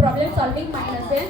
Problem solving mind હશે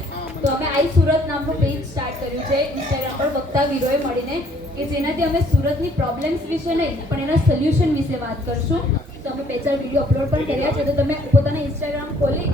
તો અમે આઈ સુરત નામનું પેજ સ્ટાર્ટ કર્યું છે ઇન્સ્ટાગ્રામ પર વક્તા વીરોએ મળીને કે જેનાથી અમે સુરતની પ્રોબ્લેમ્સ વિશે નહીં પણ એના સોલ્યુશન વિશે વાત કરશું. તો અમે 2-4 વિડીયો અપલોડ પણ કર્યા છે તો તમે પોતાના ઇન્સ્ટાગ્રામ ખોલી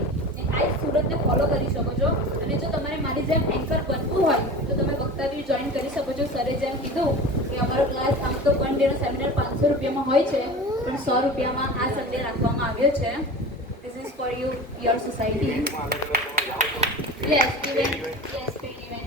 આઈ સુરતને ફોલો કરી શકો છો. અને જો તમારે મારી જેમ એન્કર બનવું હોય તો તમે વક્તા વીર જોઈન કરી શકો છો. સરે જેમ કીધું કે અમારો ક્લાસ આમ તો 1 ડેનો સેમિનાર 500 રૂપિયામાં હોય છે પણ 100 રૂપિયામાં આ સન્ડે રાખવામાં આવ્યો છે. This is for you, your society. Yes, event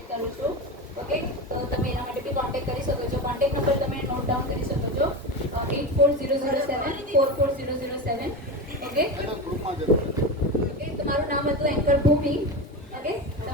કરું છું. ઓકે, તો તમે એના માટે બી કોન્ટેક્ટ કરી શકો છો. કોન્ટેક્ટ નંબર તમે નોટ ડાઉન કરી શકો છો 8400744007. ઓકે, તમારું નામ હતું એન્કર ભૂમિ. ઓકે,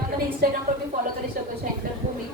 તમે ઇન્સ્ટાગ્રામ પર બી ફોલો કરી શકો છો anchor Bhumi.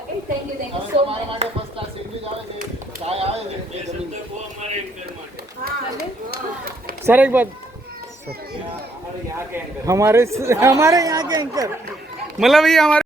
Okay, thank you so much. Sir एक बात हमारे यहाँ के एंकर मतलब ये हमारे